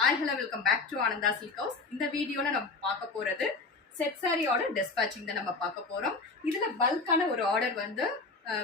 Hello, welcome back to Ananda Silk House. இந்த வீடியோல நம்ம பார்க்க போறது செட் சாரியோட டிஸ்பேச்சிங் தான் நம்ம பார்க்க போறோம். இதுல பல்கான ஒரு ஆர்டர் வந்து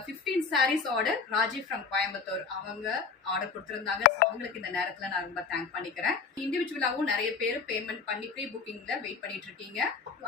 15 sarees order Rajiv from Coimbatore அவங்க ஆர்டர் கொடுத்திருந்தாங்க. அவங்களுக்கு இந்த நேரத்துல நான் ரொம்ப தேங்க் பண்ணிக்கிறேன். இண்டிவிஜுவலாவும் நிறைய பேர் பேமெண்ட் பண்ணி ப்ரீ புக்கிங்ல வெயிட் பண்ணிட்டு இருக்கீங்க.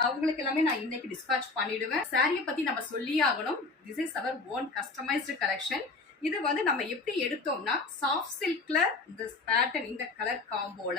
அவங்களுக்கு எல்லாமே நான் இன்னைக்கு டிஸ்பேச் பண்ணிடுவேன். சாரியை பத்தி நம்ம சொல்லியே ஆகணும். This is our own customised collection. இது வந்து நம்ம எப்படி எடுத்தோம்னா சாஃப்ட் சில்க்ல இந்த பேட்டர்ன் இந்த கலர் காம்போல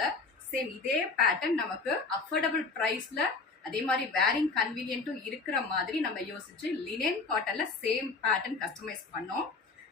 சேம் இதே பேட்டர்ன் நமக்கு அஃபோர்டபுள் பிரைஸ்ல அதே மாதிரி வேரிங் கன்வீனியன்ட்டும் இருக்கிற மாதிரி நம்ம யோசிச்சு லினன் காட்டன்ல சேம் பேட்டர்ன் கஸ்டமைஸ் பண்ணோம்.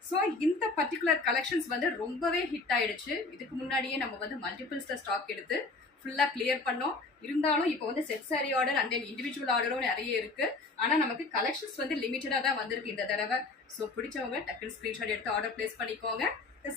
ஸோ இந்த பர்டிகுலர் கலெக்ஷன்ஸ் வந்து ரொம்பவே ஹிட் ஆயிடுச்சு. இதுக்கு முன்னாடியே நம்ம வந்து மல்டிபிள்ஸ்ல ஸ்டாக் எடுத்து ஃபுல்லாக கிளியர் பண்ணோம். இருந்தாலும் இப்போ வந்து set sorry order and then individual ஆர்டரும் நிறைய இருக்கு. ஆனால் நமக்கு கலெக்ஷன்ஸ் வந்து லிமிட்டடாக தான் வந்திருக்கு இந்த தடவை. ஸோ பிடிச்சவங்க டக்குன்னு ஸ்க்ரீன்ஷாட் எடுத்து ஆர்டர் பிளேஸ் பண்ணிக்கோங்க. இந்த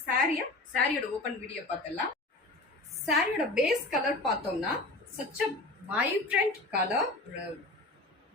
சாரியோட ஓப்பன் வீடியோ பார்த்துடலாம். சாரியோட பேஸ் கலர் பார்த்தோம்னா such a vibrant colour,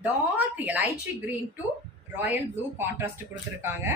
dark elaichi green to royal blue contrast கொடுத்துருக்காங்க.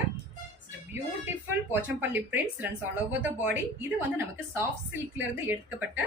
Beautiful Pochampally prints runs all over the body. இது வந்து நமக்கு சாஃப்ட் சில்க்ல இருந்து எடுக்கப்பட்ட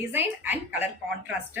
design and colour contrast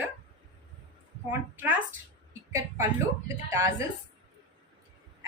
ikat pallu with tassels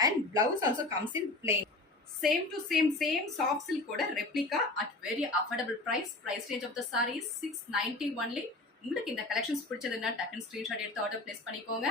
and blouse also comes in plain. Same to same soft silk oda replica at very affordable price range of the saree is 690 only. உங்களுக்கு இந்த collections பிடிச்சதுன்னா டக்குன்னு screenshot எடுத்து order place பண்ணிக்கோங்க.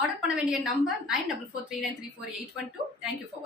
Order பண்ண வேண்டிய number 9443934812. Thank you for watching.